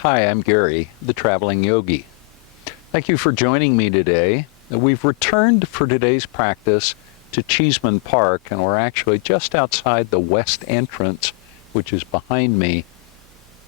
Hi, I'm Gary, the Traveling Yogi. Thank you for joining me today. We've returned for today's practice to Cheesman Park, and we're actually just outside the west entrance, which is behind me,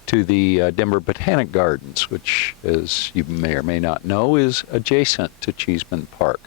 to the Denver Botanic Gardens, which, as you may or may not know, is adjacent to Cheesman Park.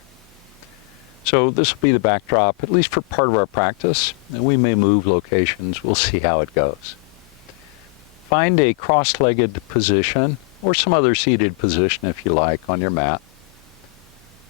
So this will be the backdrop, at least for part of our practice, and we may move locations. We'll see how it goes. Find a cross-legged position, or some other seated position if you like, on your mat.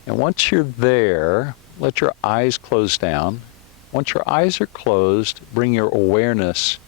And once you're there, let your eyes close down. Once your eyes are closed, bring your awareness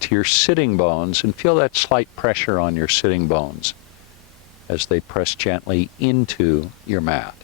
to your sitting bones and feel that slight pressure on your sitting bones as they press gently into your mat.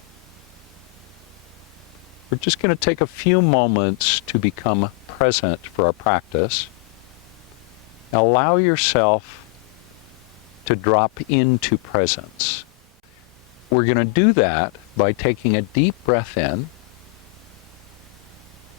We're just going to take a few moments to become present for our practice. Allow yourself to drop into presence. We're going to do that by taking a deep breath in,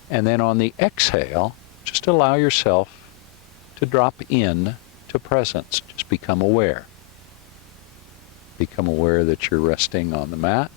and then on the exhale, just allow yourself to drop in to presence. Just become aware. Become aware that you're resting on the mat.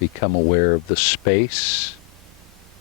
Become aware of the space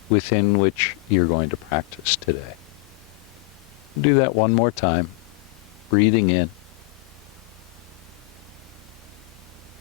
within which you're going to practice today. Do that one more time, breathing in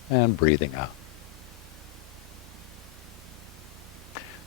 and breathing out.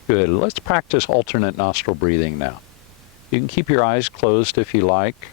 Good. Let's practice alternate nostril breathing now. You can keep your eyes closed if you like,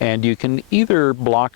and you can either block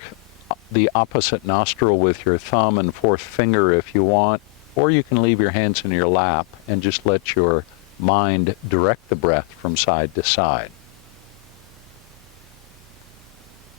the opposite nostril with your thumb and fourth finger if you want, or you can leave your hands in your lap and just let your mind direct the breath from side to side.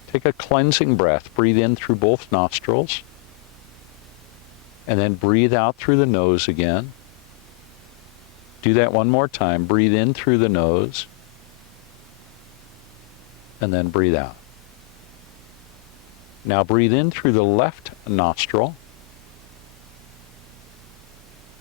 Take a cleansing breath. Breathe in through both nostrils, and then breathe out through the nose again. Do that one more time. Breathe in through the nose, and then breathe out. Now breathe in through the left nostril,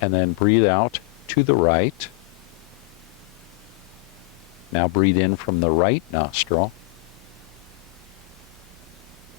and then breathe out to the right. Now breathe in from the right nostril,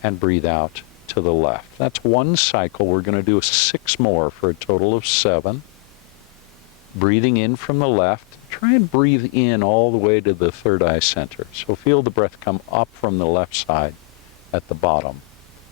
and breathe out to the left. That's one cycle. We're going to do 6 more for a total of 7. Breathing in from the left. Try and breathe in all the way to the third eye center. So feel the breath come up from the left side at the bottom,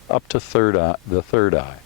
up to the third eye.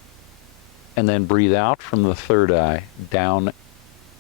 And then breathe out from the third eye down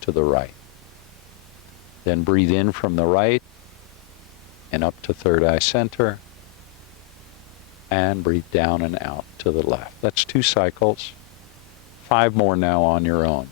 to the right. Then breathe in from the right and up to third eye center, and breathe down and out to the left. That's 2 cycles. 5 more now on your own.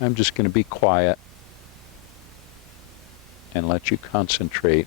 I'm just going to be quiet and let you concentrate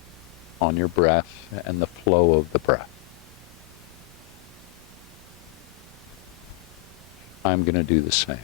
on your breath and the flow of the breath. I'm going to do the same.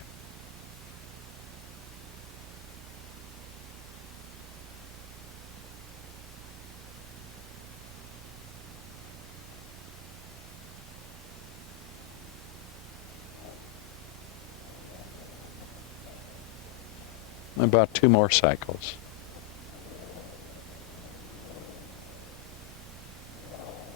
About 2 more cycles.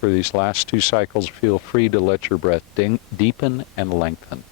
For these last 2 cycles, feel free to let your breath deepen and lengthen.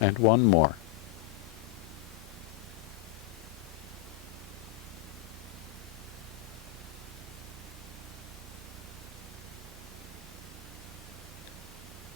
And 1 more.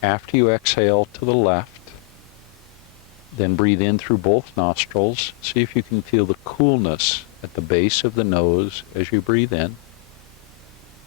After you exhale to the left, then breathe in through both nostrils. See if you can feel the coolness at the base of the nose as you breathe in.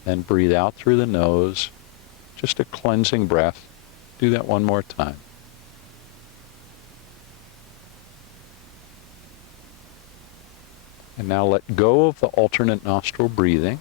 Then breathe out through the nose, just a cleansing breath. Do that one more time. And now let go of the alternate nostril breathing.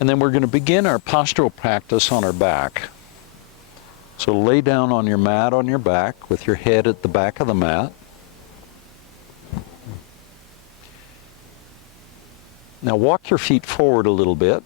And then we're going to begin our postural practice on our back. So lay down on your mat on your back with your head at the back of the mat. Now walk your feet forward a little bit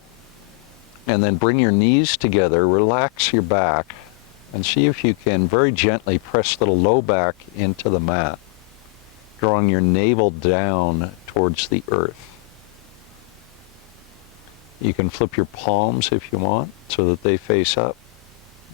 And then bring your knees together, relax your back, and see if you can very gently press the low back into the mat, drawing your navel down towards the earth. You can flip your palms if you want so that they face up.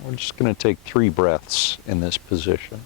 We're just going to take 3 breaths in this position.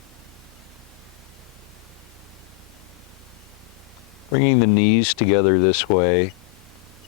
Bringing the knees together this way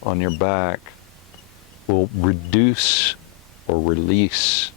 on your back will reduce or release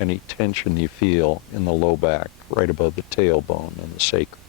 any tension you feel in the low back, right above the tailbone and the sacrum.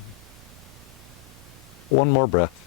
1 more breath.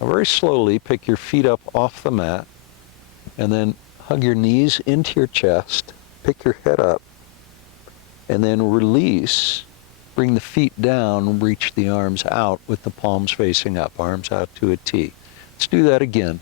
Now very slowly pick your feet up off the mat and then hug your knees into your chest, pick your head up, and then release. Bring the feet down, reach the arms out with the palms facing up, arms out to a T. Let's do that again.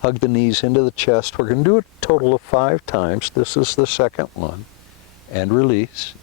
Hug the knees into the chest. We're going to do it a total of 5 times. This is the second one. And release.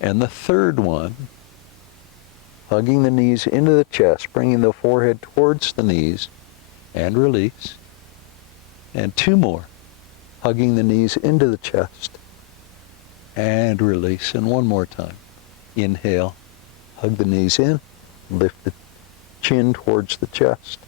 And the third one, hugging the knees into the chest, bringing the forehead towards the knees, and release. And 2 more, hugging the knees into the chest, and release. And 1 more time. Inhale, hug the knees in, lift the chin towards the chest,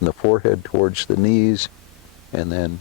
and the forehead towards the knees, and then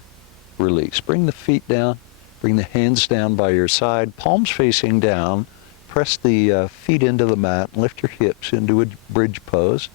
release. Bring the feet down, bring the hands down by your side, palms facing down, press the feet into the mat, and lift your hips into a bridge pose.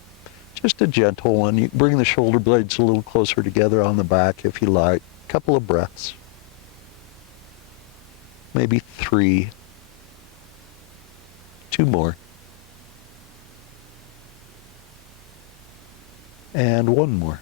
Just a gentle one. You can bring the shoulder blades a little closer together on the back if you like. A couple of breaths. Maybe 3. 2 more. And 1 more.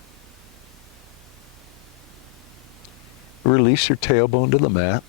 Release your tailbone to the mat.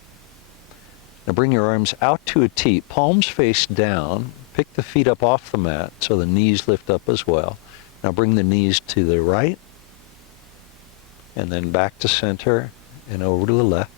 Now bring your arms out to a T, palms face down. Pick the feet up off the mat so the knees lift up as well. Now bring the knees to the right, and then back to center and over to the left.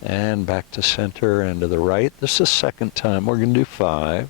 And back to center and to the right. This is the second time. We're going to do 5.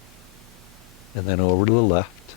And then over to the left.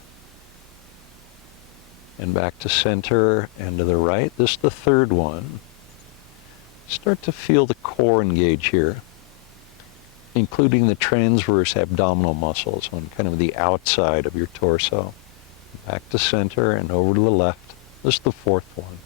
And back to center and to the right. This is the third one. Start to feel the core engage here, including the transverse abdominal muscles on kind of the outside of your torso. Back to center and over to the left. This is the fourth one.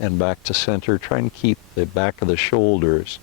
And back to center. Try and keep the back of the shoulders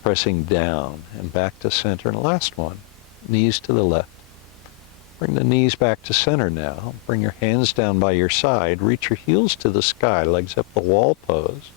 pressing down, and back to center. And the last one, knees to the left. Bring the knees back to center now. Bring your hands down by your side. Reach your heels to the sky, legs up the wall pose.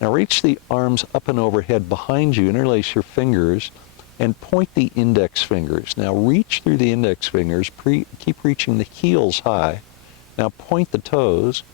Now reach the arms up and overhead behind you. Interlace your fingers and point the index fingers. Now reach through the index fingers. Keep reaching the heels high. Now point the toes,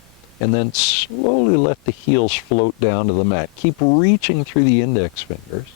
and then slowly let the heels float down to the mat. Keep reaching through the index fingers.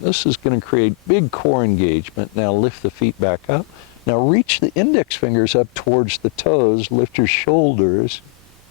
This is going to create big core engagement. Now lift the feet back up. Now reach the index fingers up towards the toes. Lift your shoulders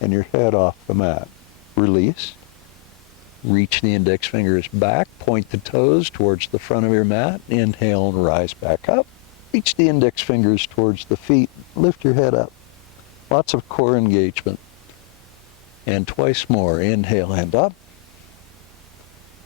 and your head off the mat. Release. Reach the index fingers back. Point the toes towards the front of your mat. Inhale and rise back up. Reach the index fingers towards the feet. Lift your head up. Lots of core engagement. And twice more. Inhale and up.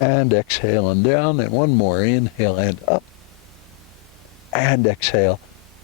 And exhale and down. And 1 more. Inhale and up. And exhale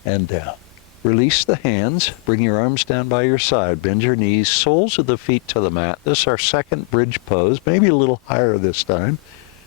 and down. Release the hands. Bring your arms down by your side. Bend your knees. Soles of the feet to the mat. This is our second bridge pose. Maybe a little higher this time.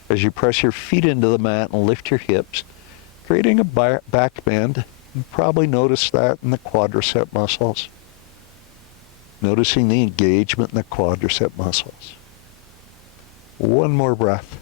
As you press your feet into the mat and lift your hips. Creating a back bend. You probably noticed that in the quadricep muscles. Noticing the engagement in the quadricep muscles. 1 more breath.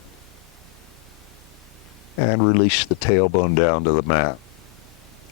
And release the tailbone down to the mat.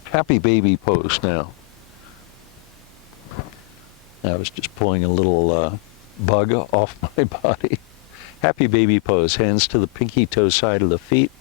Happy baby pose now. I was just pulling a little bug off my body. Happy baby pose. Hands to the pinky toe side of the feet.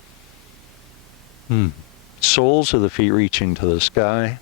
Soles of the feet reaching to the sky.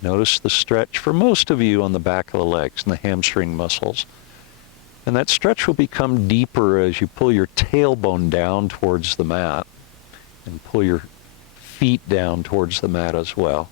Notice the stretch for most of you on the back of the legs and the hamstring muscles. And that stretch will become deeper as you pull your tailbone down towards the mat and pull your feet down towards the mat as well.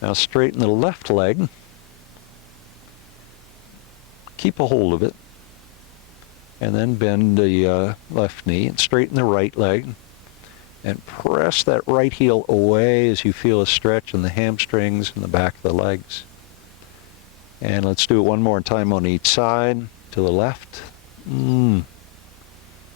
Now straighten the left leg keep a hold of it. And then bend the left knee and straighten the right leg. And press that right heel away as you feel a stretch in the hamstrings and the back of the legs. And let's do it one more time on each side. To the left. And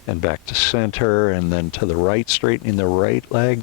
back to center. And then to the right, straightening the right leg.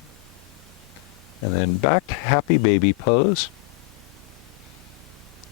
And then back to happy baby pose.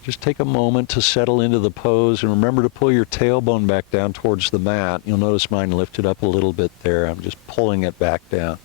Just take a moment to settle into the pose, and remember to pull your tailbone back down towards the mat. You'll notice mine lifted up a little bit there. I'm just pulling it back down,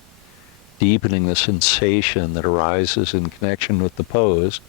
deepening the sensation that arises in connection with the pose.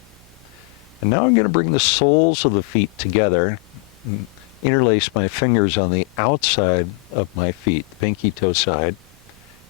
And now I'm going to bring the soles of the feet together, and interlace my fingers on the outside of my feet, the pinky toe side,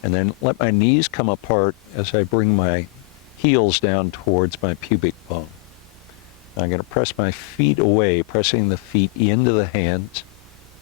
and then let my knees come apart as I bring my heels down towards my pubic bone. I'm going to press my feet away, pressing the feet into the hands,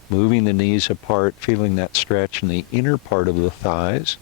moving the knees apart, feeling that stretch in the inner part of the thighs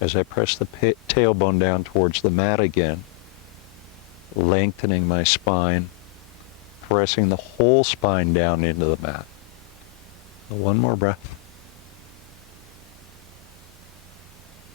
as I press the tailbone down towards the mat again, lengthening my spine, pressing the whole spine down into the mat. One more breath.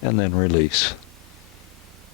And then release.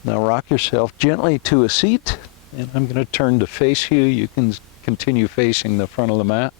Now rock yourself gently to a seat. And I'm going to turn to face you. You can continue facing the front of the mat.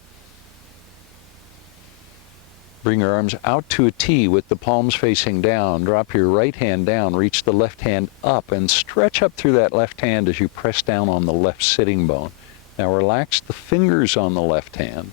Bring your arms out to a T with the palms facing down. Drop your right hand down. Reach the left hand up and stretch up through that left hand as you press down on the left sitting bone. Now relax the fingers on the left hand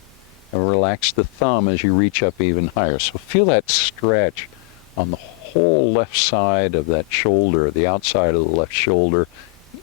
and relax the thumb as you reach up even higher. So feel that stretch on the whole left side of that shoulder, the outside of the left shoulder,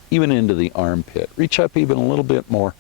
even into the armpit. Reach up even a little bit more.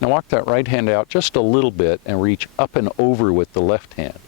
Now walk that right hand out just a little bit and reach up and over with the left hand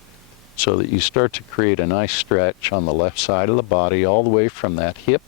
so that you start to create a nice stretch on the left side of the body all the way from that hip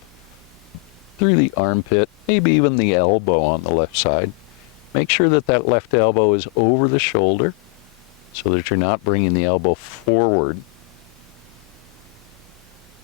through the armpit, maybe even the elbow on the left side. Make sure that that left elbow is over the shoulder so that you're not bringing the elbow forward.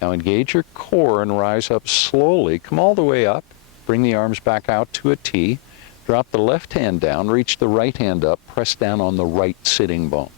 Now engage your core and rise up slowly. Come all the way up. Bring the arms back out to a T. Drop the left hand down. Reach the right hand up. Press down on the right sitting bone.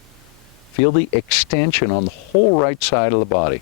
Feel the extension on the whole right side of the body,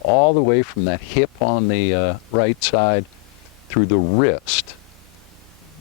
all the way from that hip on the right side through the wrist.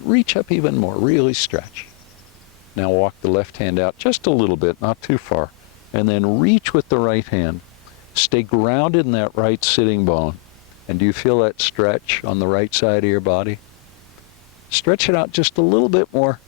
Reach up even more. Really stretch. Now walk the left hand out just a little bit, not too far, and then reach with the right hand. Stay grounded in that right sitting bone. And do you feel that stretch on the right side of your body? Stretch it out just a little bit more.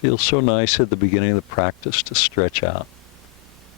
Feels so nice at the beginning of the practice to stretch out.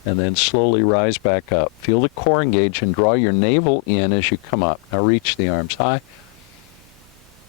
And then slowly rise back up. Feel the core engage and draw your navel in as you come up. Now reach the arms high.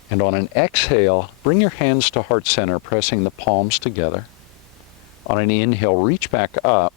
And on an exhale, bring your hands to heart center, pressing the palms together. On an inhale, reach back up.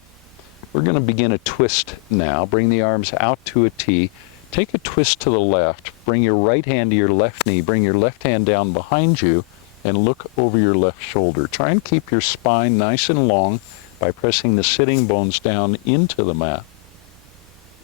We're going to begin a twist now. Bring the arms out to a T. Take a twist to the left. Bring your right hand to your left knee. Bring your left hand down behind you and look over your left shoulder. Try and keep your spine nice and long by pressing the sitting bones down into the mat.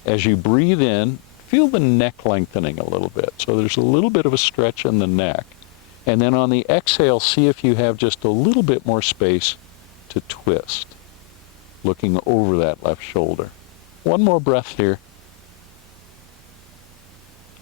As you breathe in, feel the neck lengthening a little bit. So there's a little bit of a stretch in the neck. And then on the exhale, see if you have just a little bit more space to twist, looking over that left shoulder. One more breath here.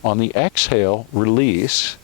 On the exhale, release,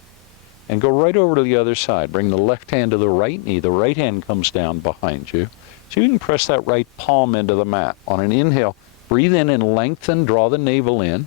and go right over to the other side. Bring the left hand to the right knee. The right hand comes down behind you. So you can press that right palm into the mat. On an inhale, breathe in and lengthen, draw the navel in.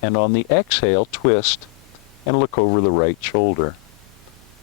And on the exhale, twist and look over the right shoulder.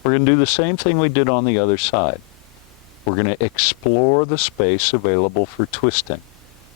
We're going to do the same thing we did on the other side. We're going to explore the space available for twisting.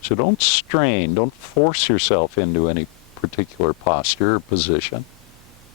So don't strain, don't force yourself into any particular posture or position.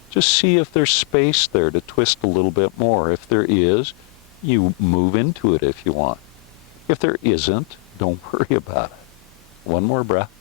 Just see if there's space there to twist a little bit more. If there is, you move into it if you want. If there isn't, don't worry about it. One more breath.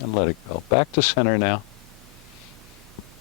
And let it go. Back to center now.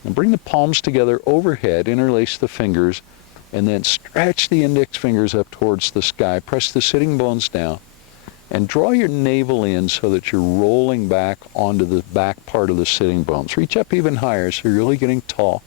And bring the palms together overhead, interlace the fingers, and then stretch the index fingers up towards the sky. Press the sitting bones down. And draw your navel in so that you're rolling back onto the back part of the sitting bones. Reach up even higher so you're really getting tall.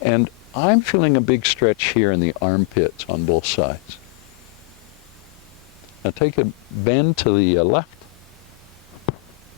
And I'm feeling a big stretch here in the armpits on both sides. Now take a bend to the left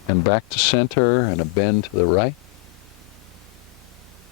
and back to center and a bend to the right.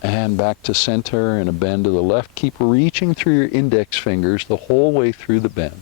And back to center and a bend to the left. Keep reaching through your index fingers the whole way through the bend.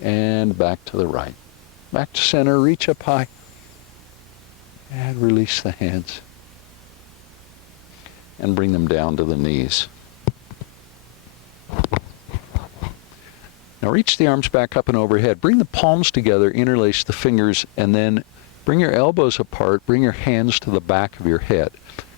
And back to the right. Back to center, reach up high. And release the hands. And bring them down to the knees. Now reach the arms back up and overhead. Bring the palms together, interlace the fingers, and then bring your elbows apart. Bring your hands to the back of your head.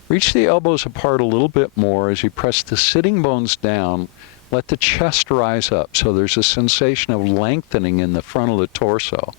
Reach the elbows apart a little bit more as you press the sitting bones down. Let the chest rise up so there's a sensation of lengthening in the front of the torso.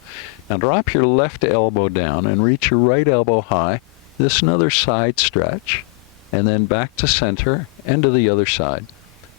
Now drop your left elbow down and reach your right elbow high. This is another side stretch. And then back to center and to the other side.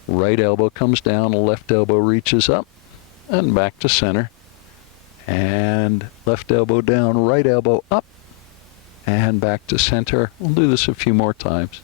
Right elbow comes down, left elbow reaches up, and back to center. And left elbow down, right elbow up, and back to center. We'll do this a few more times.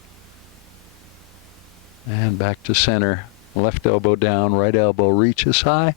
And back to center. Left elbow down, right elbow reaches high.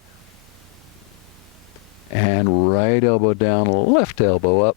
And right elbow down, left elbow up.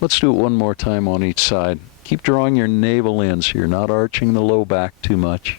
Let's do it one more time on each side. Keep drawing your navel in so you're not arching the low back too much.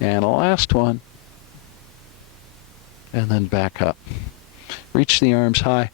And a last one. And then back up. Reach the arms high.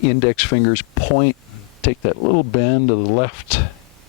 Index fingers point. Take that little bend to the left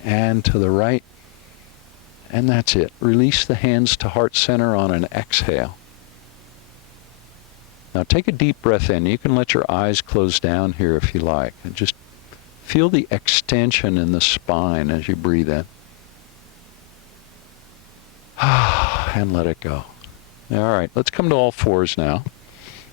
and to the right. And that's it. Release the hands to heart center on an exhale. Now take a deep breath in. You can let your eyes close down here if you like. And just feel the extension in the spine as you breathe in. And let it go. All right, let's come to all fours now.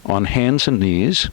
On hands and knees.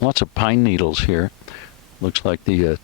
Lots of pine needles here. Looks like the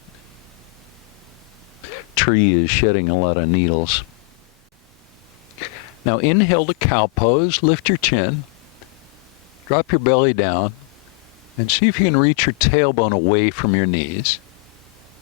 tree is shedding a lot of needles. Now inhale to cow pose. Lift your chin. Drop your belly down. And see if you can reach your tailbone away from your knees.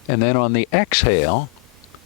And then on the exhale,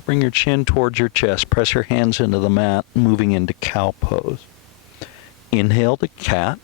bring your chin towards your chest. Press your hands into the mat, moving into cow pose. Inhale to cat.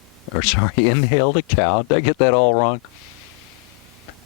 Inhale to cow. Did I get that all wrong?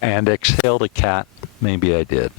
And exhale to cat. Maybe I did.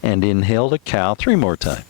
And inhale to cow 3 more times.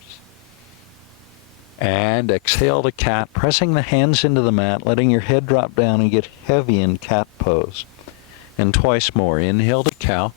And exhale to cat, pressing the hands into the mat, letting your head drop down and get heavy in cat pose. And twice more. Inhale to cow.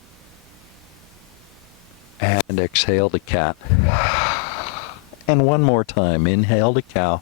And exhale to cat. And one more time. Inhale to cow.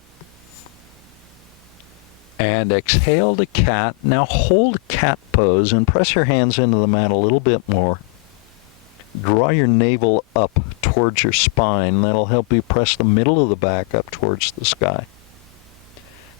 And exhale to cat. Now hold cat pose and press your hands into the mat a little bit more. Draw your navel up towards your spine. That'll help you press the middle of the back up towards the sky.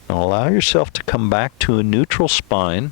Now allow yourself to come back to a neutral spine.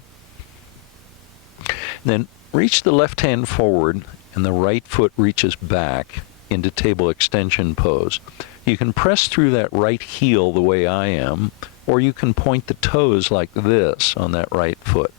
Then reach the left hand forward and the right foot reaches back into table extension pose. You can press through that right heel the way I am, or you can point the toes like this on that right foot.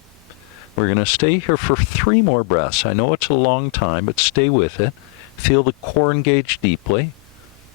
We're going to stay here for 3 more breaths. I know it's a long time, but stay with it. Feel the core engaged deeply.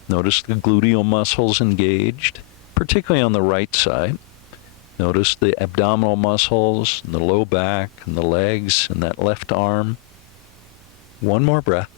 Notice the gluteal muscles engaged, particularly on the right side. Notice the abdominal muscles, and the low back, and the legs, and that left arm. 1 more breath.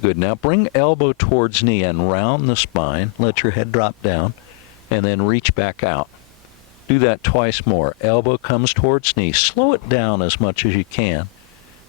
Good. Now bring elbow towards knee and round the spine. Let your head drop down, and then reach back out. Do that twice more. Elbow comes towards knee. Slow it down as much as you can,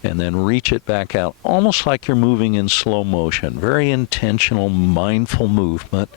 and then reach it back out, almost like you're moving in slow motion. Very intentional, mindful movement.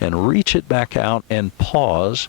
And reach it back out and pause,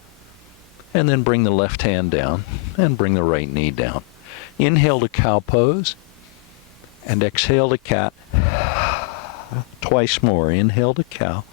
and then bring the left hand down and bring the right knee down. Inhale to cow pose, and exhale to cat. Twice more. Inhale to cow.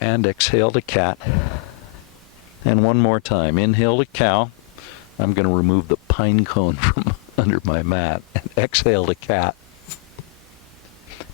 And exhale to cat. And 1 more time. Inhale to cow. I'm going to remove the pine cone from under my mat. And exhale to cat.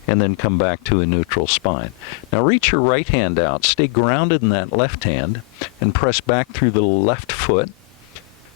And then come back to a neutral spine. Now reach your right hand out. Stay grounded in that left hand and press back through the left foot.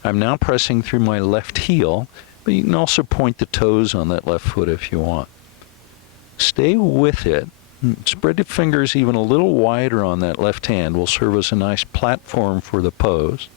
I'm now pressing through my left heel, but you can also point the toes on that left foot if you want. Stay with it. Spread your fingers even a little wider on that left hand. Will serve as a nice platform for the pose.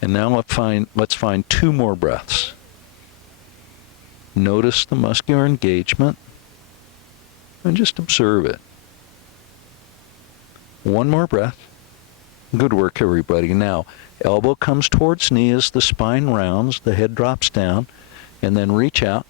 And now let's find 2 more breaths. Notice the muscular engagement and just observe it. 1 more breath. Good work, everybody. Now, elbow comes towards knee as the spine rounds, the head drops down, and then reach out.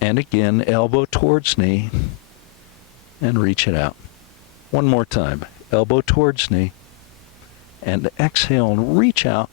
And again, elbow towards knee, and reach it out. 1 more time. Elbow towards knee, and exhale and reach out,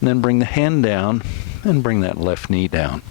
and then bring the hand down, and bring that left knee down.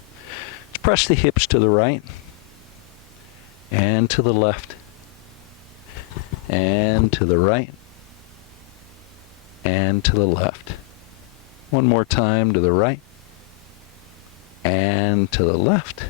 Let's press the hips to the right, and to the left, and to the right, and to the left. 1 more time to the right, and to the left.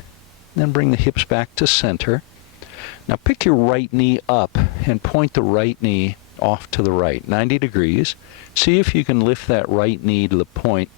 Then bring the hips back to center. Now pick your right knee up and point the right knee off to the right, 90 degrees. See if you can lift that right knee to the point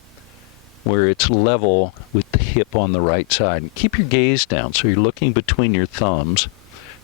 where it's level with the hip on the right side. And keep your gaze down so you're looking between your thumbs.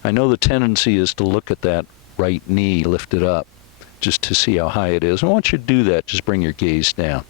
I know the tendency is to look at that right knee lifted up just to see how high it is. And once you do that, just bring your gaze down.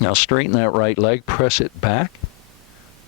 Now straighten that right leg, press it back,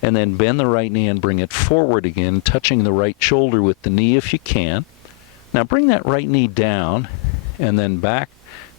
and then bend the right knee and bring it forward again, touching the right shoulder with the knee if you can. Now bring that right knee down and then back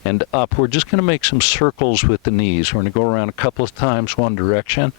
and up. We're just going to make some circles with the knees. We're going to go around a couple of times one direction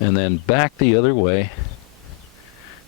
and then back the other way,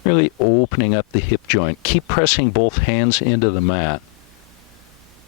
really opening up the hip joint. Keep pressing both hands into the mat.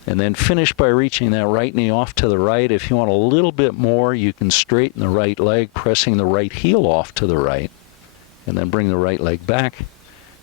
And then finish by reaching that right knee off to the right. If you want a little bit more, you can straighten the right leg, pressing the right heel off to the right. And then bring the right leg back,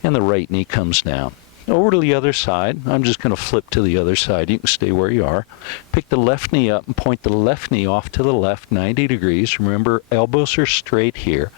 and the right knee comes down. Over to the other side. I'm just going to flip to the other side. You can stay where you are. Pick the left knee up and point the left knee off to the left, 90 degrees. Remember, elbows are straight here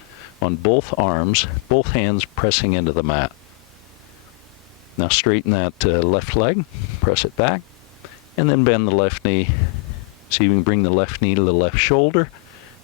on both arms, both hands pressing into the mat. Now straighten that left leg, press it back. And then bend the left knee. So you can bring the left knee to the left shoulder.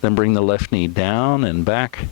Then bring the left knee down and back.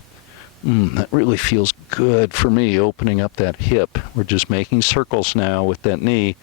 That really feels good for me, opening up that hip. We're just making circles now with that knee.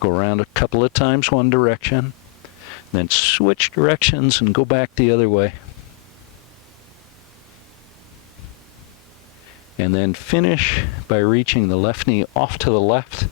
Go around a couple of times one direction. Then switch directions and go back the other way. And then finish by reaching the left knee off to the left.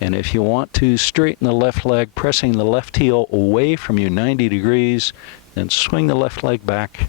And if you want to straighten the left leg, pressing the left heel away from you 90 degrees, then swing the left leg back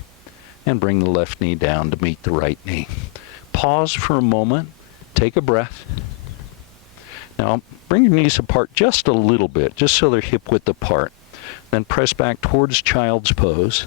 and bring the left knee down to meet the right knee. Pause for a moment, take a breath. Now bring your knees apart just a little bit, just so they're hip width apart. Then press back towards child's pose.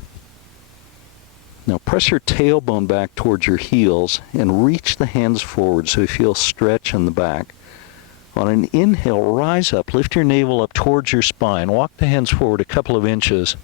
Now press your tailbone back towards your heels and reach the hands forward so you feel stretch in the back. On an inhale, rise up, lift your navel up towards your spine, walk the hands forward a couple of inches,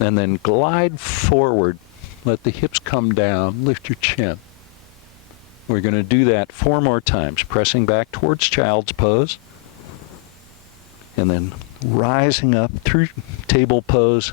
and then glide forward. Let the hips come down, lift your chin. We're going to do that 4 more times, pressing back towards child's pose, and then rising up through table pose,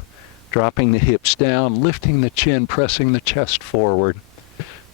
dropping the hips down, lifting the chin, pressing the chest forward.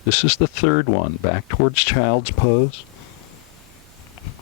This is the 3rd one, back towards child's pose.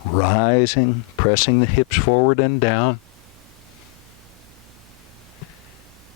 Rising, pressing the hips forward and down.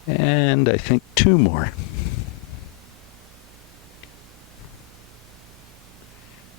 And I think 2 more.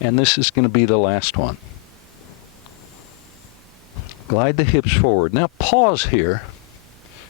And this is going to be the last one. Glide the hips forward. Now pause here.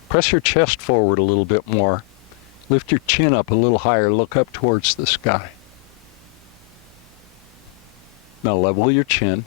Press your chest forward a little bit more. Lift your chin up a little higher. Look up towards the sky. Now level your chin.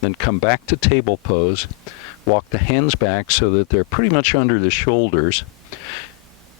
Then come back to table pose. Walk the hands back so that they're pretty much under the shoulders.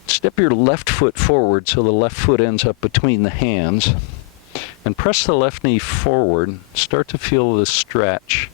Step your left foot forward so the left foot ends up between the hands. And press the left knee forward. Start to feel the stretch.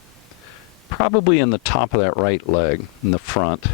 Probably in the top of that right leg, in the front.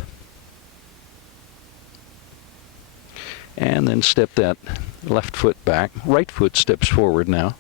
And then step that left foot back. Right foot steps forward now.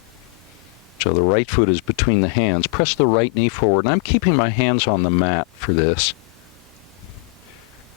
So the right foot is between the hands. Press the right knee forward. And I'm keeping my hands on the mat for this.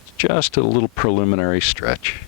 It's just a little preliminary stretch.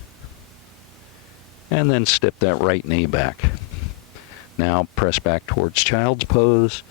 And then step that right knee back. Now press back towards child's pose.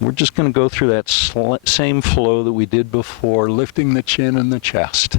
We're just going to go through that same flow that we did before, lifting the chin and the chest.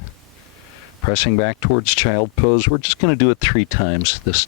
Pressing back towards child pose. We're just going to do it 3 times this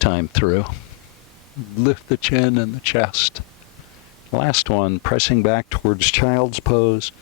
time through. Lift the chin and the chest. Last one, pressing back towards child's pose,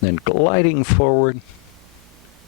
then gliding forward,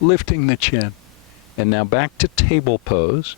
lifting the chin. And now back to table pose.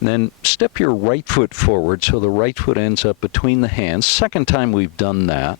And then step your right foot forward so the right foot ends up between the hands. Second time we've done that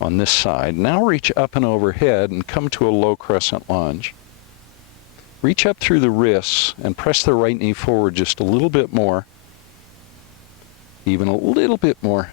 on this side. Now reach up and overhead and come to a low crescent lunge. Reach up through the wrists and press the right knee forward just a little bit more. Even a little bit more.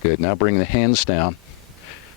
Good. Now bring the hands down.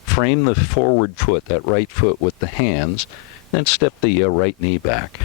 Frame the forward foot, that right foot, with the hands. Then step the right knee back.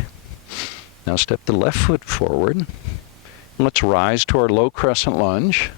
Now step the left foot forward. Let's rise to our low crescent lunge.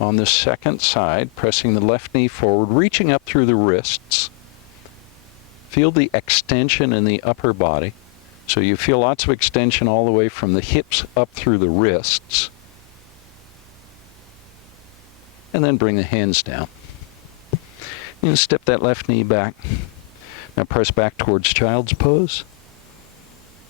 On the second side, pressing the left knee forward, reaching up through the wrists. Feel the extension in the upper body. So you feel lots of extension all the way from the hips up through the wrists. And then bring the hands down. And step that left knee back. Now press back towards child's pose.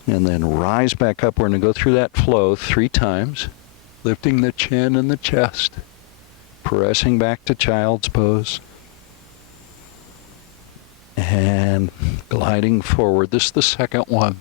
And then rise back up. We're going to go through that flow 3 times. Lifting the chin and the chest. Pressing back to child's pose. And gliding forward. This is the second one.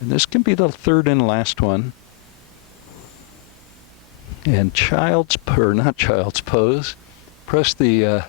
And this can be the third and last one. And not child's pose. Press the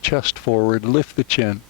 chest forward, lift the chin.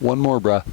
One more breath.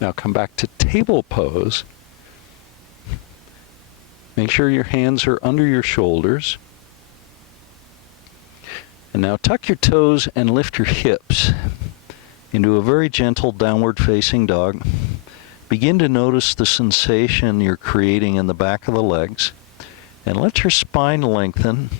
Now come back to table pose. Make sure your hands are under your shoulders. And now tuck your toes and lift your hips into a very gentle downward facing dog. Begin to notice the sensation you're creating in the back of the legs. And let your spine lengthen.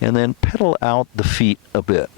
And then pedal out the feet a bit.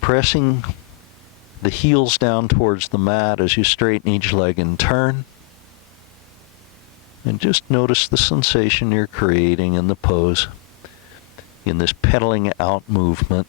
Pressing the heels down towards the mat as you straighten each leg and turn. And just notice the sensation you're creating in the pose, in this pedaling out movement.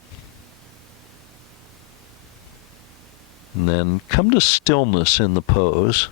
And then come to stillness in the pose.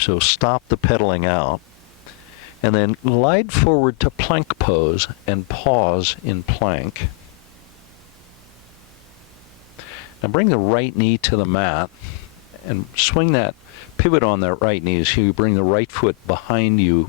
So stop the pedaling out. And then glide forward to plank pose and pause in plank. Now bring the right knee to the mat and swing that pivot on that right knee as you bring the right foot behind you.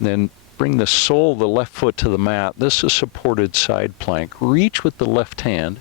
Then bring the sole of the left foot to the mat. This is supported side plank. Reach with the left hand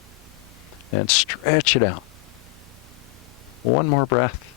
and stretch it out. One more breath.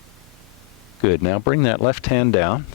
Good. Now bring that left hand down.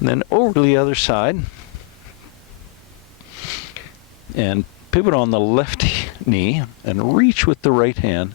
And then over to the other side. And pivot on the left knee and reach with the right hand.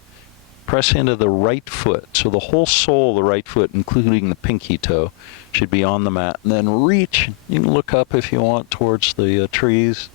Press into the right foot. So the whole sole of the right foot, including the pinky toe, should be on the mat. And then reach. You can look up if you want towards the trees,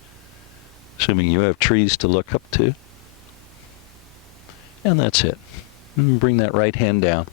assuming you have trees to look up to. And that's it. And bring that right hand down.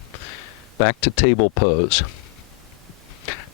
Back to table pose.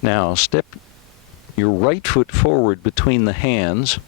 Now step your right foot forward between the hands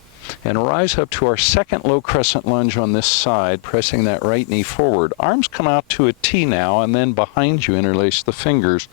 and rise up to our second low crescent lunge on this side, pressing that right knee forward. Arms come out to a T now, and then behind you interlace the fingers.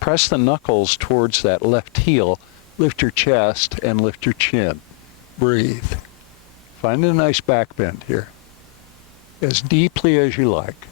Press the knuckles towards that left heel. Lift your chest and lift your chin. Breathe. Find a nice back bend here, as deeply as you like.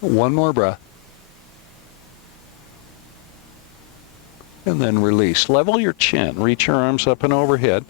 One more breath. And then release. Level your chin. Reach your arms up and overhead.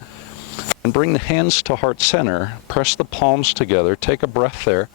And bring the hands to heart center. Press the palms together. Take a breath there.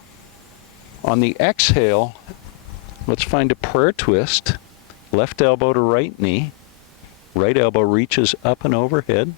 On the exhale, let's find a prayer twist. Left elbow to right knee. Right elbow reaches up and overhead.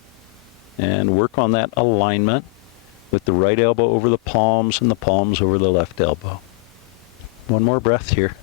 And work on that alignment with the right elbow over the palms and the palms over the left elbow. One more breath here.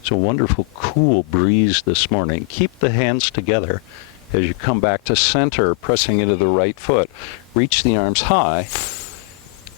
It's a wonderful, cool breeze this morning. Keep the hands together as you come back to center, pressing into the right foot. Reach the arms high.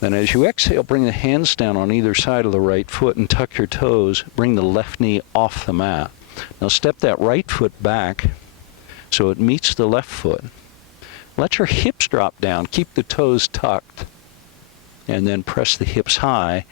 Then as you exhale, bring the hands down on either side of the right foot and tuck your toes. Bring the left knee off the mat. Now step that right foot back so it meets the left foot. Let your hips drop down. Keep the toes tucked. And then press the hips high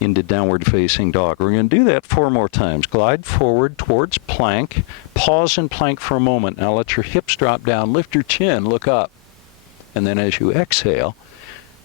into downward facing dog. We're going to do that 4 more times. Glide forward towards plank. Pause in plank for a moment. Now let your hips drop down. Lift your chin. Look up. And then as you exhale,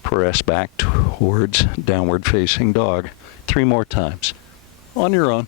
press back towards downward facing dog. 3 more times. On your own.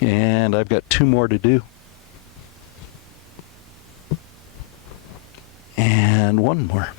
And I've got 2 more to do. And 1 more.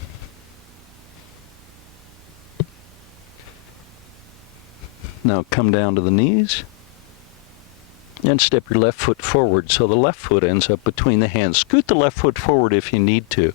Now come down to the knees and step your left foot forward so the left foot ends up between the hands. Scoot the left foot forward if you need to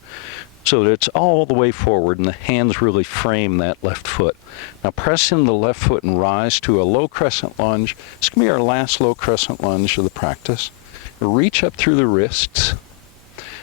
so that it's all the way forward and the hands really frame that left foot. Now press in the left foot and rise to a low crescent lunge. It's going to be our last low crescent lunge of the practice. Reach up through the wrists.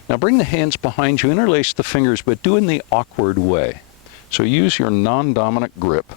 Now bring the hands behind you, interlace the fingers, but do it in the awkward way. So use your non-dominant grip.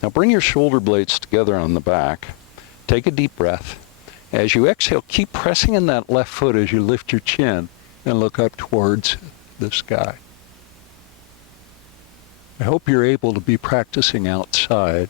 Now bring your shoulder blades together on the back. Take a deep breath. As you exhale, keep pressing in that left foot as you lift your chin and look up towards the sky. I hope you're able to be practicing outside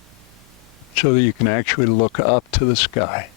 so that you can actually look up to the sky.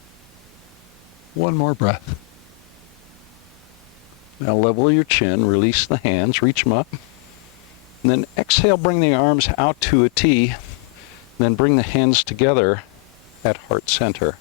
1 more breath. Now level your chin, release the hands, reach them up. And then exhale, bring the arms out to a T. Then bring the hands together at heart center.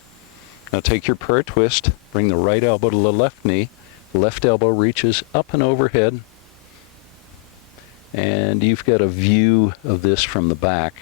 Now take your prayer twist, bring the right elbow to the left knee. Left elbow reaches up and overhead. And you've got a view of this from the back,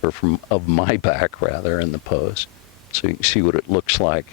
or of my back rather, in the pose. So you can see what it looks like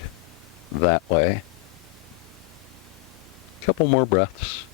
that way. A couple more breaths.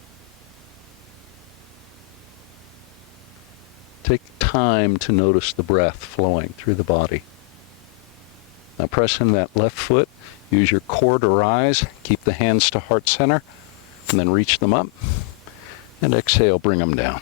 Take time to notice the breath flowing through the body. Now press in that left foot. Use your core to rise. Keep the hands to heart center. And then reach them up. And exhale, bring them down.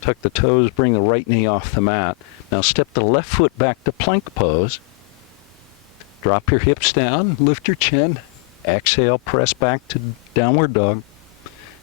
Tuck the toes, bring the right knee off the mat. Now step the left foot back to plank pose. Drop your hips down, lift your chin. Exhale, press back to downward dog.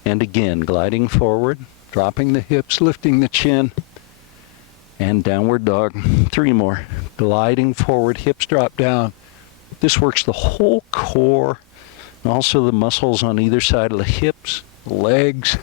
And again, gliding forward. Dropping the hips, lifting the chin, and downward dog. 3 more. Gliding forward, hips drop down. This works the whole core, and also the muscles on either side of the hips, the legs,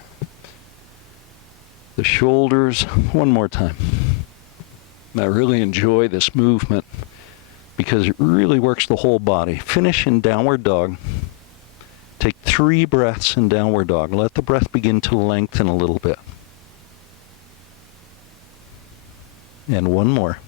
the shoulders. 1 more time. And I really enjoy this movement because it really works the whole body. Finish in downward dog. Take 3 breaths in downward dog. Let the breath begin to lengthen a little bit. And 1 more.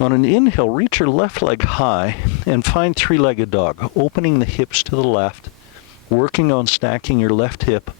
On an inhale, reach your left leg high and find 3-legged dog, opening the hips to the left, working on stacking your left hip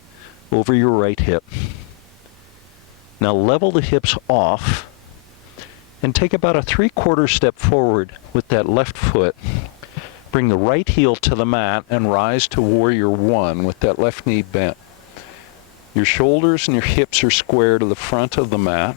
over your right hip. Now level the hips off and take about a 3/4 step forward with that left foot. Bring the right heel to the mat and rise to warrior 1 with that left knee bent. Your shoulders and your hips are square to the front of the mat.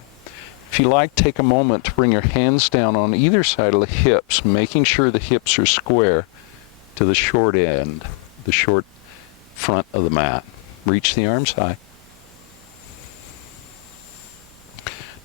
If you like, take a moment to bring your hands down on either side of the hips, making sure the hips are square to the short end, the short front of the mat. Reach the arms high.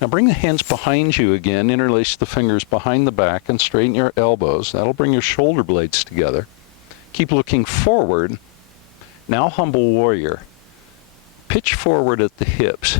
Now bring the hands behind you again, interlace the fingers behind the back and straighten your elbows. That'll bring your shoulder blades together. Keep looking forward. Now humble warrior. Pitch forward at the hips.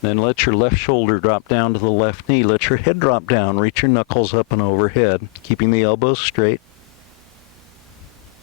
Then let your left shoulder drop down to the left knee. Let your head drop down. Reach your knuckles up and overhead, keeping the elbows straight.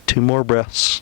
2 more breaths.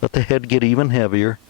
Let the head get even heavier.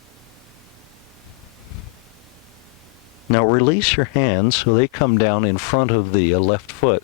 Now release your hands so they come down in front of the left foot.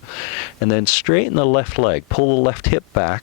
And then straighten the left leg. Pull the left hip back.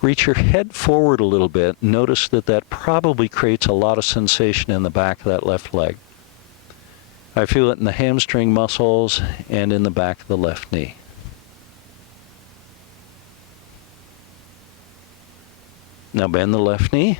Reach your head forward a little bit. Notice that that probably creates a lot of sensation in the back of that left leg. I feel it in the hamstring muscles and in the back of the left knee. Now bend the left knee.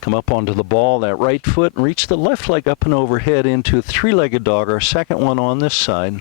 Come up onto the ball, that right foot, and reach the left leg up and overhead into a three-legged dog, our second one on this side.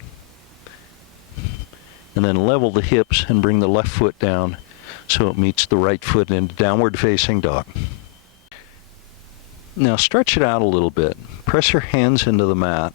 And then level the hips and bring the left foot down so it meets the right foot into downward facing dog. Now stretch it out a little bit. Press your hands into the mat,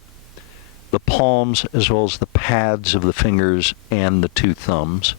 the palms as well as the pads of the fingers and the two thumbs.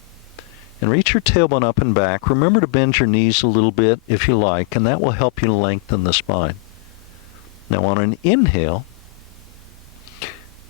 And reach your tailbone up and back. Remember to bend your knees a little bit if you like, and that will help you lengthen the spine. Now on an inhale,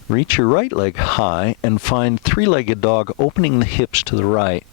reach your right leg high and find three-legged dog, opening the hips to the right,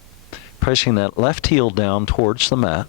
pressing that left heel down towards the mat.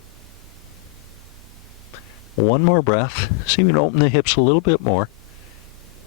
One more breath. See if you can open the hips a little bit more.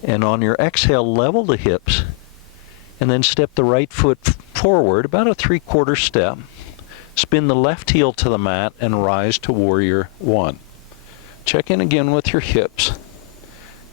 And on your exhale, level the hips. And then step the right foot forward, about a 3/4 step. Spin the left heel to the mat and rise to Warrior One. Check in again with your hips.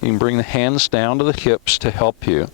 You can bring the hands down to the hips to help you.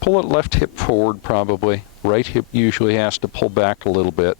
Pull that left hip forward probably. Right hip usually has to pull back a little bit.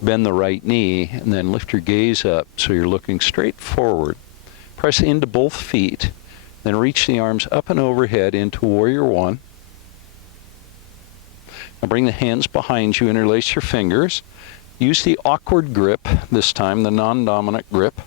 Bend the right knee and then lift your gaze up so you're looking straight forward. Press into both feet. Then reach the arms up and overhead into Warrior One. Now bring the hands behind you, interlace your fingers. Use the awkward grip, this time the non-dominant grip,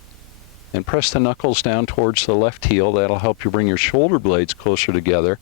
and press the knuckles down towards the left heel. That'll help you bring your shoulder blades closer together.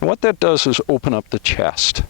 And what that does is open up the chest.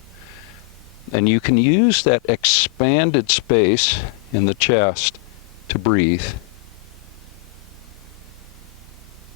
And you can use that expanded space in the chest to breathe.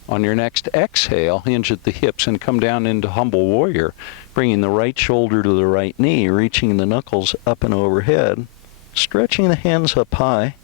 On your next exhale, hinge at the hips and come down into Humble Warrior, bringing the right shoulder to the right knee, reaching the knuckles up and overhead, stretching the hands up high.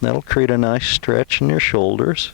That'll create a nice stretch in your shoulders.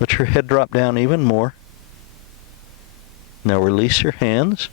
Let your head drop down even more. Now release your hands,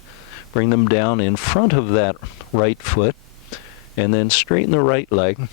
bring them down in front of that right foot, and then straighten the right leg.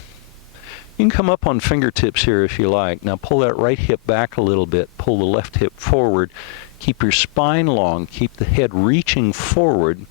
You can come up on fingertips here if you like. Now pull that right hip back a little bit. Pull the left hip forward. Keep your spine long. Keep the head reaching forward,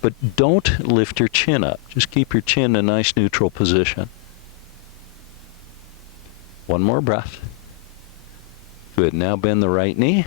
but don't lift your chin up. Just keep your chin in a nice neutral position. One more breath. Good. Now bend the right knee.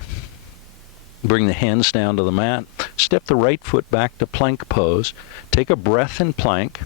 Bring the hands down to the mat. Step the right foot back to plank pose. Take a breath in plank.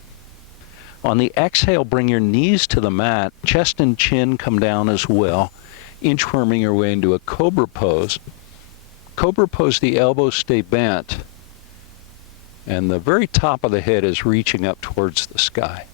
On the exhale, bring your knees to the mat. Chest and chin come down as well. Inchworming your way into a cobra pose. Cobra pose, the elbows stay bent. And the very top of the head is reaching up towards the sky.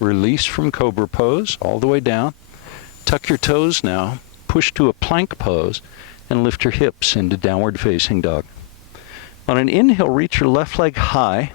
Release from cobra pose all the way down. Tuck your toes now. Push to a plank pose and lift your hips into downward facing dog. On an inhale, reach your left leg high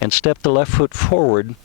and step the left foot forward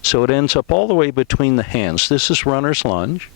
so it ends up all the way between the hands. This is runner's lunge.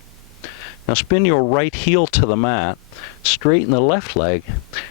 Now spin your right heel to the mat, straighten the left leg,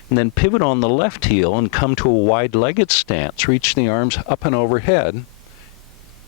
and then pivot on the left heel and come to a wide-legged stance. Reach the arms up and overhead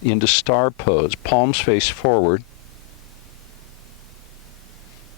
into star pose, palms face forward.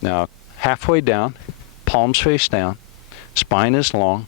Now halfway down, palms face down, spine is long.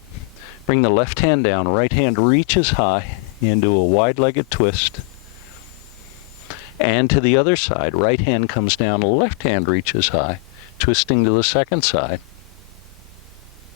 Bring the left hand down, right hand reaches high into a wide-legged twist. And to the other side, right hand comes down, left hand reaches high, twisting to the second side.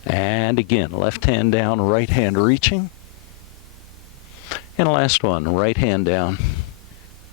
And again, left hand down, right hand reaching. And last one, right hand down,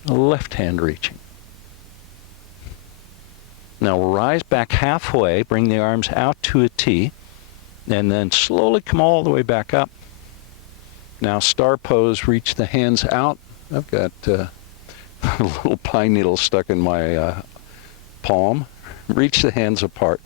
left hand reaching. Now rise back halfway, bring the arms out to a T, and then slowly come all the way back up. Now star pose, reach the hands out. I've got a little pine needle stuck in my palm. Reach the hands apart.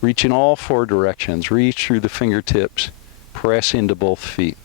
Reach in all four directions. Reach through the fingertips. Press into both feet.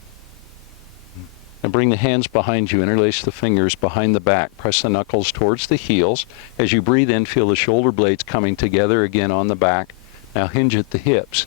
And bring the hands behind you. Interlace the fingers behind the back. Press the knuckles towards the heels. As you breathe in, feel the shoulder blades coming together again on the back. Now hinge at the hips.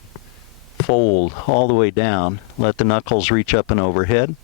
Fold all the way down. Let the knuckles reach up and overhead.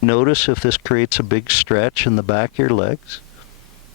Notice if this creates a big stretch in the back of your legs.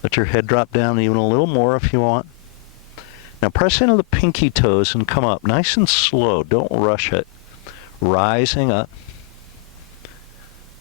Let your head drop down even a little more if you want. Now press into the pinky toes and come up nice and slow. Don't rush it. Rising up.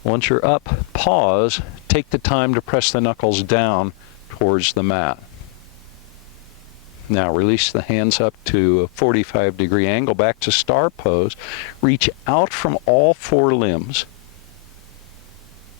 Once you're up, pause. Take the time to press the knuckles down towards the mat. Now release the hands up to a 45-degree angle, back to star pose. Reach out from all four limbs.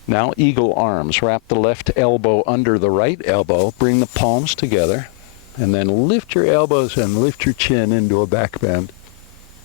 Now eagle arms. Wrap the left elbow under the right elbow. Bring the palms together. And then lift your elbows and lift your chin into a back bend.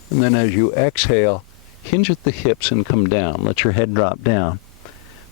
And then as you exhale, hinge at the hips and come down. Let your head drop down.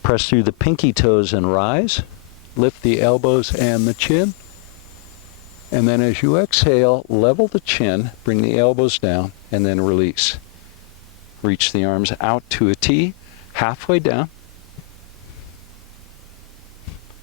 Press through the pinky toes and rise. Lift the elbows and the chin. And then as you exhale, level the chin, bring the elbows down, and then release. Reach the arms out to a T, halfway down.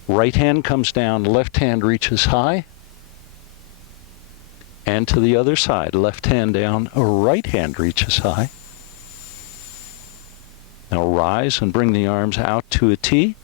Right hand comes down, left hand reaches high. And to the other side, left hand down, right hand reaches high. Now rise and bring the arms out to a T.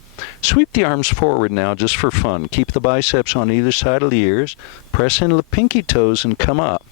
Sweep the arms forward now just for fun. Keep the biceps on either side of the ears. Press into the pinky toes and come up.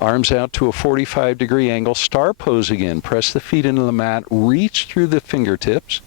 Arms out to a 45-degree angle. Star pose again. Press the feet into the mat. Reach through the fingertips.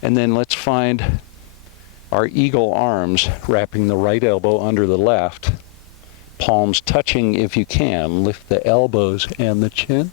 And then let's find our eagle arms, wrapping the right elbow under the left. Palms touching if you can. Lift the elbows and the chin.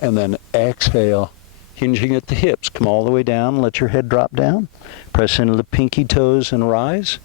And then exhale. Hinging at the hips, come all the way down, let your head drop down. Press into the pinky toes and rise.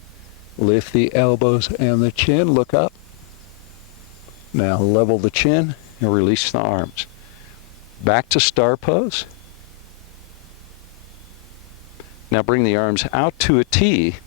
Lift the elbows and the chin, look up. Now level the chin and release the arms. Back to star pose. Now bring the arms out to a T.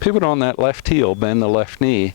Pivot on that left heel, bend the left knee.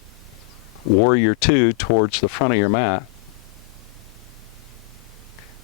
Warrior two towards the front of your mat.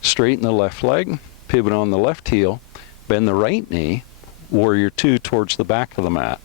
Straighten the left leg. Pivot on the left heel, bend the right knee, warrior two towards the back of the mat.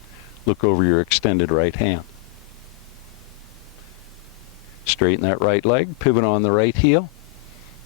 Look over your extended right hand. Straighten that right leg, pivot on the right heel.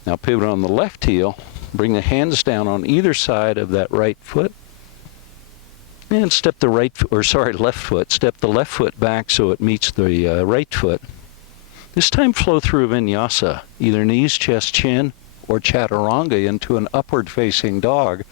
Now pivot on the left heel, bring the hands down on either side of that right foot. And step the left foot, step the left foot back so it meets the right foot. This time flow through a vinyasa, either knees, chest, chin, or chaturanga into an upward-facing dog.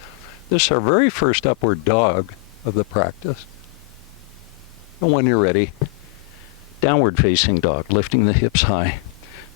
This is our very first upward dog of the practice. And when you're ready, downward-facing dog, lifting the hips high.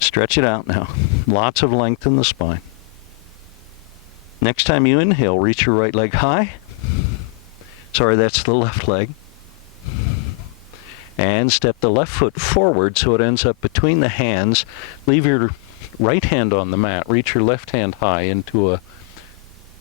Stretch it out now. Lots of length in the spine. Next time you inhale, reach your right leg high. Sorry, that's the left leg. And step the left foot forward so it ends up between the hands. Leave your right hand on the mat. Reach your left hand high into a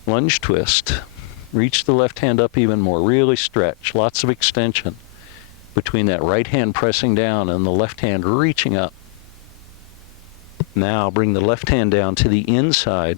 lunge twist. Reach the left hand up even more. Really stretch. Lots of extension between that right hand pressing down and the left hand reaching up. Now bring the left hand down to the inside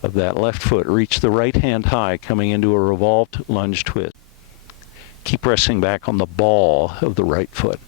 of that left foot. Reach the right hand high, coming into a revolved lunge twist. Keep pressing back on the ball of the right foot.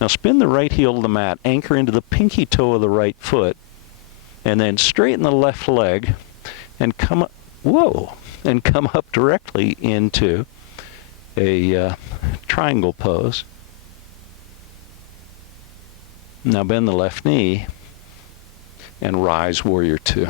Now spin the right heel to the mat, anchor into the pinky toe of the right foot, and then straighten the left leg and come up, and come up directly into a triangle pose. Now bend the left knee and rise, warrior two.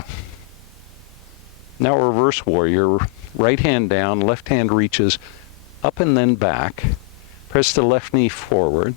Now reverse warrior, right hand down, left hand reaches up and then back. Press the left knee forward.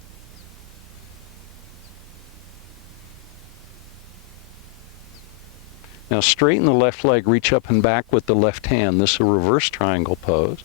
Now straighten the left leg, reach up and back with the left hand. This is a reverse triangle pose.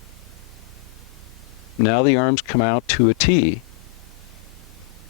Now the arms come out to a T.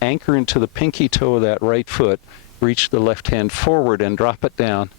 Anchor into the pinky toe of that right foot. Reach the left hand forward and drop it down.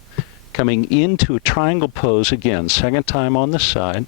Coming into a triangle pose again, second time on this side.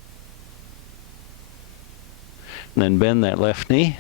And then bend that left knee.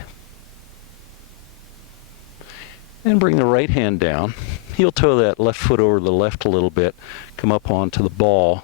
And bring the right hand down. Heel toe that left foot over the left a little bit. Come up onto the ball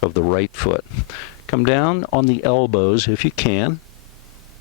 of the right foot. Come down on the elbows if you can.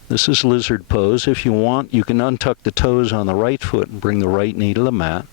This is lizard pose. If you want, you can untuck the toes on the right foot and bring the right knee to the mat.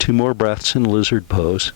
2 more breaths in lizard pose.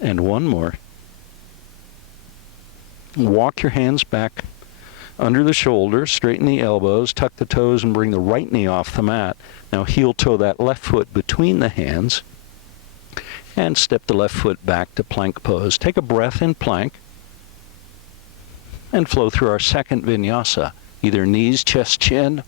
And 1 more. Walk your hands back under the shoulders, straighten the elbows, tuck the toes, and bring the right knee off the mat. Now heel toe that left foot between the hands. And step the left foot back to plank pose. Take a breath in plank and flow through our second vinyasa, either knees, chest, chin,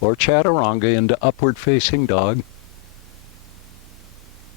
or chaturanga into upward facing dog.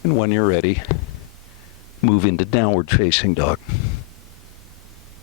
And when you're ready, move into downward facing dog.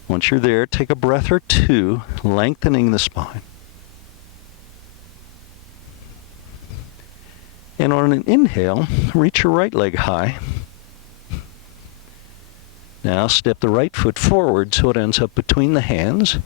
Once you're there, take a breath or two, lengthening the spine. And on an inhale, reach your right leg high. Now step the right foot forward so it ends up between the hands.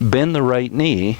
Bend the right knee.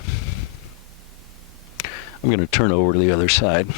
I'm going to turn over to the other side.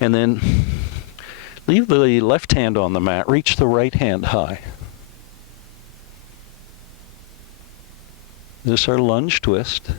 And then leave the left hand on the mat. Reach the right hand high. This is our lunge twist.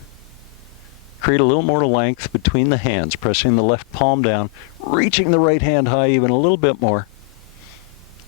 Create a little more length between the hands, pressing the left palm down, reaching the right hand high even a little bit more.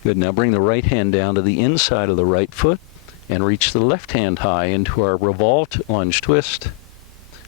Good. Now bring the right hand down to the inside of the right foot and reach the left hand high into our revolved lunge twist.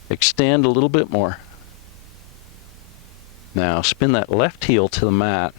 Extend a little bit more. Now spin that left heel to the mat.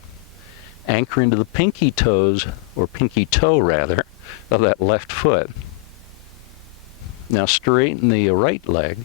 Anchor into the pinky toes, or pinky toe rather, of that left foot. Now straighten the right leg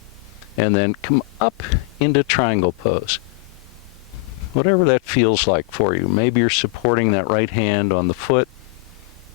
and then come up into triangle pose. Whatever that feels like for you. Maybe you're supporting that right hand on the foot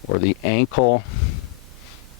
or the ankle,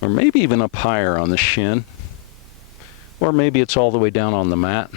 or maybe even up higher on the shin, or maybe it's all the way down on the mat,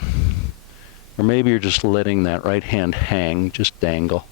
or maybe you're just letting that right hand hang, just dangle.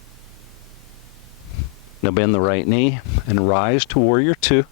Now bend the right knee and rise to warrior two.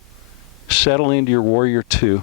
Settle into your warrior two,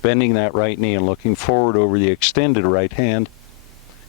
bending that right knee and looking forward over the extended right hand.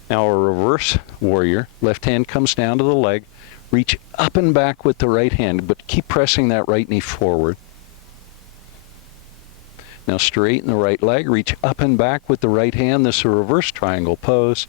Now a reverse warrior. Left hand comes down to the leg. Reach up and back with the right hand, but keep pressing that right knee forward. Now straighten the right leg. Reach up and back with the right hand. This is a reverse triangle pose.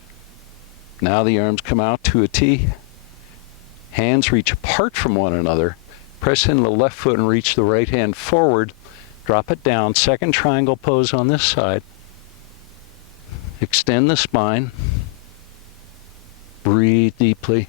Now the arms come out to a T. Hands reach apart from one another. Press in the left foot and reach the right hand forward. Drop it down. Second triangle pose on this side. Extend the spine. Breathe deeply.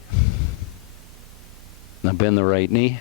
Now bend the right knee.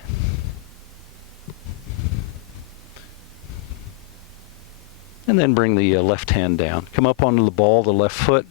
And then bring the left hand down. Come up onto the ball of the left foot.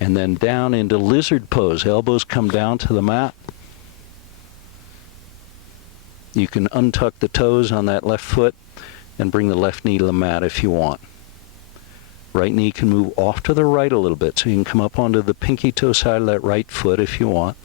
And then down into lizard pose. Elbows come down to the mat. You can untuck the toes on that left foot and bring the left knee to the mat if you want. Right knee can move off to the right a little bit, so you can come up onto the pinky toe side of that right foot if you want.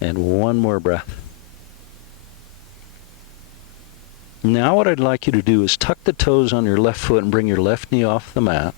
And one more breath. Now what I'd like you to do is tuck the toes on your left foot and bring your left knee off the mat.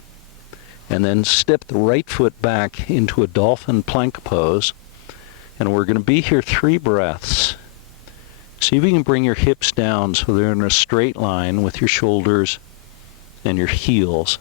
And then step the right foot back into a dolphin plank pose. And we're going to be here 3 breaths. See if you can bring your hips down so they're in a straight line with your shoulders and your heels.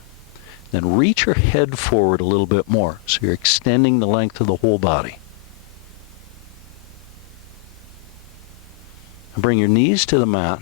Then reach your head forward a little bit more, so you're extending the length of the whole body. And bring your knees to the mat.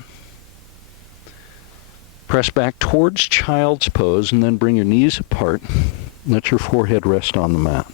Press back towards child's pose, and then bring your knees apart. Let your forehead rest on the mat.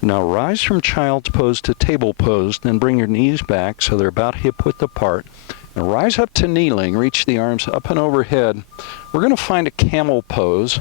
Now rise from child's pose to table pose, then bring your knees back so they're about hip-width apart. And rise up to kneeling, reach the arms up and overhead. We're going to find a camel pose.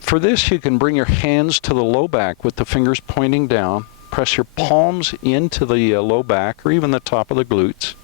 For this, you can bring your hands to the low back with the fingers pointing down. Press your palms into the low back or even the top of the glutes.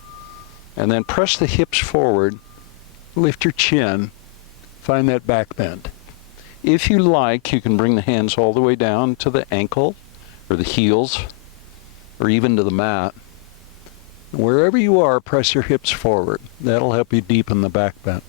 And then press the hips forward, lift your chin, find that back bend. If you like, you can bring the hands all the way down to the ankle or the heels or even to the mat. Wherever you are, press your hips forward. That'll help you deepen the back bend.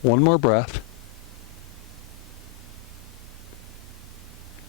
One more breath.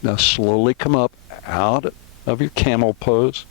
Now slowly come up out of your camel pose.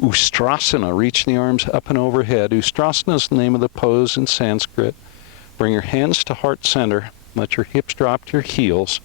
Ustrasana, reach the arms up and overhead. Ustrasana is the name of the pose in Sanskrit. Bring your hands to heart center. Let your hips drop to your heels.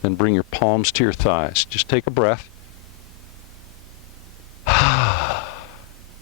Then bring your palms to your thighs. Just take a breath.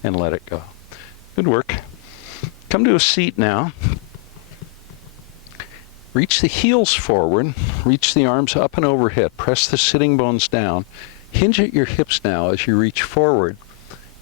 And let it go. Good work. Come to a seat now. Reach the heels forward, reach the arms up and overhead, press the sitting bones down, hinge at your hips now as you reach forward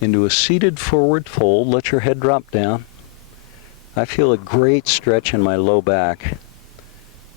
into a seated forward fold. Let your head drop down. I feel a great stretch in my low back. It'd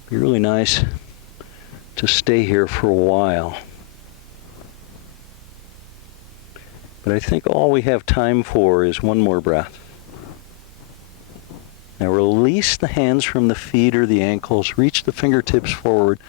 be really nice to stay here for a while. But I think all we have time for is one more breath. Now release the hands from the feet or the ankles. Reach the fingertips forward.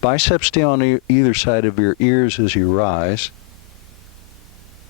Biceps down either side of your ears as you rise.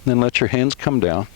Then let your hands come down.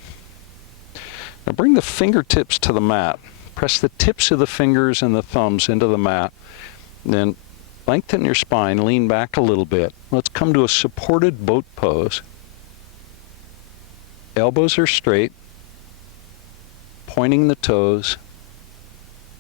Now bring the fingertips to the mat. Press the tips of the fingers and the thumbs into the mat. Then lengthen your spine, lean back a little bit. Let's come to a supported boat pose. Elbows are straight, pointing the toes.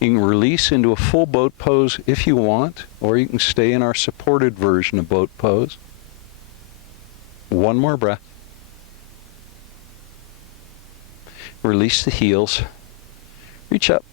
You can release into a full boat pose if you want, or you can stay in our supported version of boat pose. One more breath. Release the heels. Reach up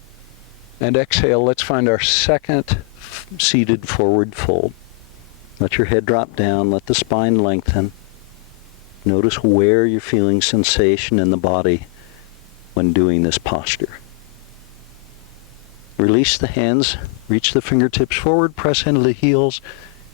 and exhale. Let's find our second seated forward fold. Let your head drop down. Let the spine lengthen. Notice where you're feeling sensation in the body when doing this posture. Release the hands. Reach the fingertips forward. Press into the heels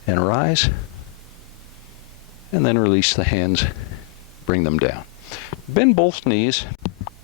and rise. And then release the hands. Bring them down. Bend both knees.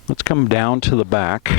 Let's come down to the back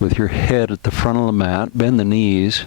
with your head at the front of the mat. Bend the knees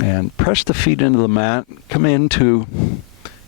and press the feet into the mat. Come into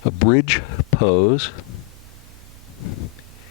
a bridge pose.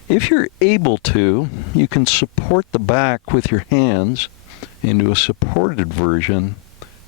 If you're able to, you can support the back with your hands into a supported version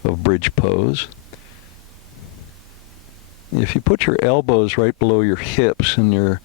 of bridge pose. If you put your elbows right below your hips and your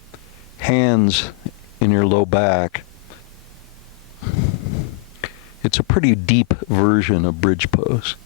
hands in your low back, it's a pretty deep version of bridge pose.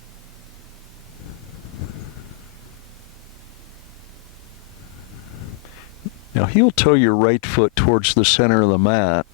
Now heel toe your right foot towards the center of the mat.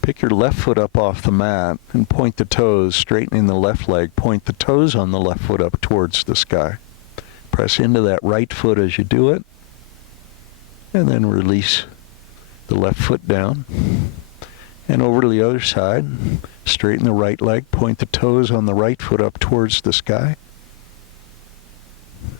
Pick your left foot up off the mat and point the toes, straightening the left leg. Point the toes on the left foot up towards the sky. Press into that right foot as you do it. And then release the left foot down. And over to the other side. Straighten the right leg. Point the toes on the right foot up towards the sky.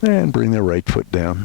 And bring the right foot down.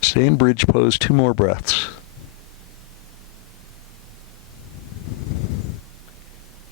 Stay in bridge pose, 2 more breaths.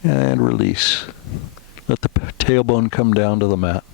And release. Let the tailbone come down to the mat.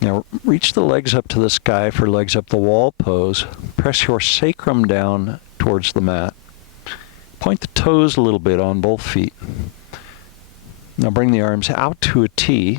Now reach the legs up to the sky for legs up the wall pose. Press your sacrum down towards the mat. Point the toes a little bit on both feet. Now bring the arms out to a T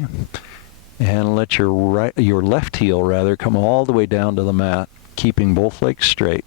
and let your left heel come all the way down to the mat, keeping both legs straight.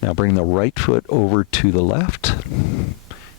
Now bring the right foot over to the left.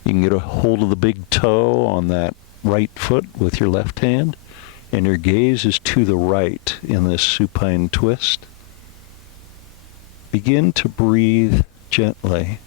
You can get a hold of the big toe on that right foot with your left hand, and your gaze is to the right in this supine twist. Begin to breathe gently.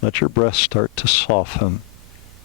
Let your breath start to soften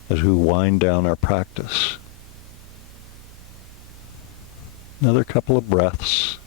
as we wind down our practice. Another couple of breaths.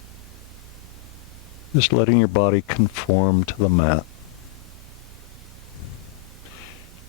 Just letting your body conform to the mat.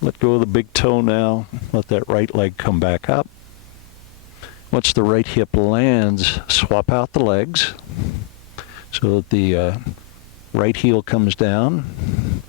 Let go of the big toe now. Let that right leg come back up. Once the right hip lands, swap out the legs so that the right heel comes down.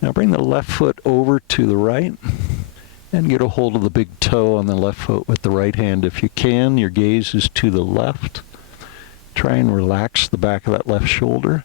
Now bring the left foot over to the right and get a hold of the big toe on the left foot with the right hand if you can. Your gaze is to the left. Try and relax the back of that left shoulder.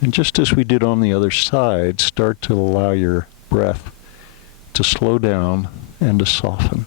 And just as we did on the other side, start to allow your breath to slow down and to soften.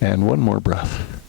And one more breath.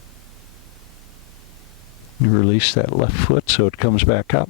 You release that left foot so it comes back up.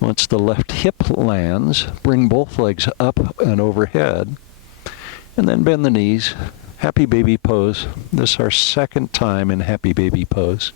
Once the left hip lands, bring both legs up and overhead. And then bend the knees. Happy baby pose. This is our second time in happy baby pose.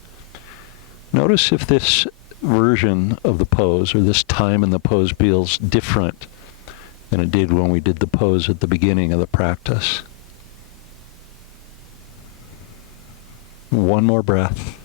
Notice if this version of the pose, or this time in the pose, feels different than it did when we did the pose at the beginning of the practice. One more breath.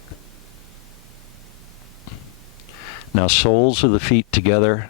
Now soles of the feet together.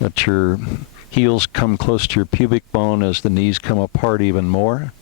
Let your heels come close to your pubic bone as the knees come apart even more.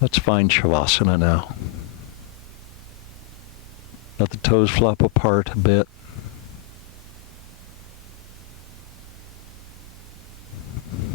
Let's find Shavasana now. Let the toes flop apart a bit.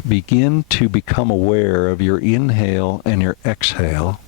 Begin to become aware of your inhale and your exhale.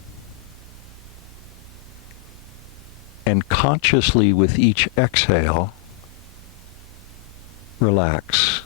And consciously with each exhale, relax.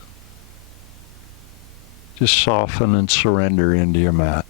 Just soften and surrender into your mat.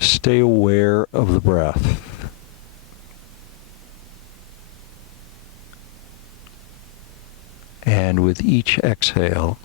Stay aware of the breath. And with each exhale,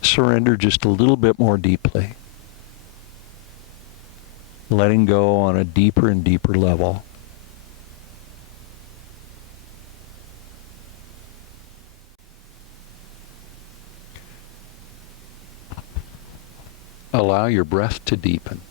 surrender just a little bit more deeply. Letting go on a deeper and deeper level. Allow your breath to deepen.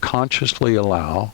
Consciously allow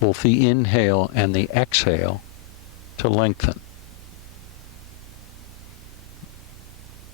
both the inhale and the exhale to lengthen.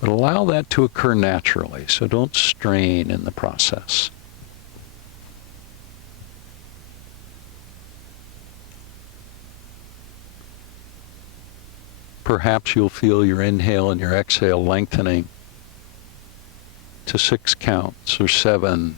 But allow that to occur naturally, so don't strain in the process. Perhaps you'll feel your inhale and your exhale lengthening to 6 counts or 7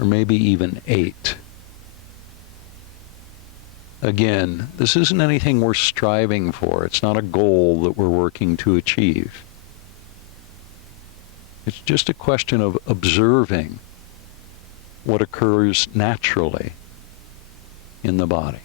or maybe even 8. Again, this isn't anything we're striving for. It's not a goal that we're working to achieve. It's just a question of observing what occurs naturally in the body.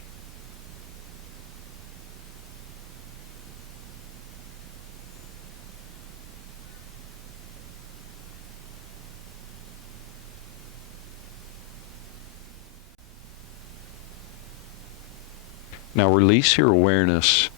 Now release your awareness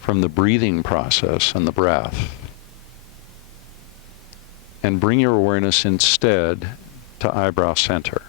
from the breathing process and the breath, and bring your awareness instead to eyebrow center.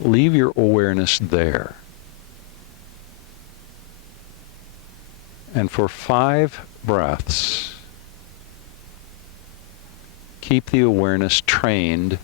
Leave your awareness there. And for 5 breaths, keep the awareness trained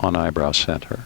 on eyebrow center.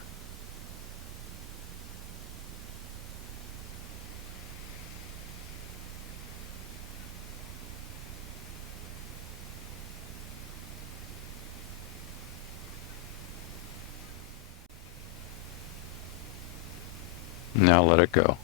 Now let it go.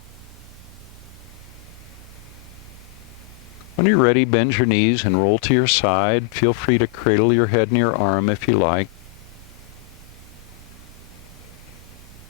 When you're ready, bend your knees and roll to your side. Feel free to cradle your head in your arm if you like.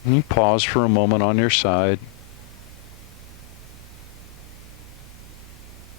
And you pause for a moment on your side.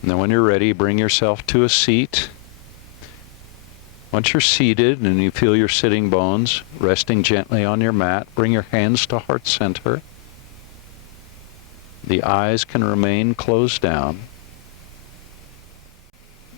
And then when you're ready, bring yourself to a seat. Once you're seated and you feel your sitting bones resting gently on your mat, bring your hands to heart center. The eyes can remain closed down.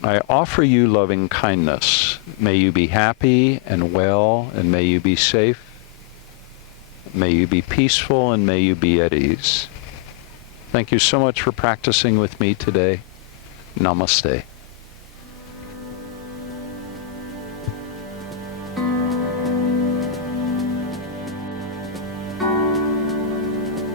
I offer you loving kindness. May you be happy and well, and may you be safe. May you be peaceful, and may you be at ease. Thank you so much for practicing with me today. Namaste.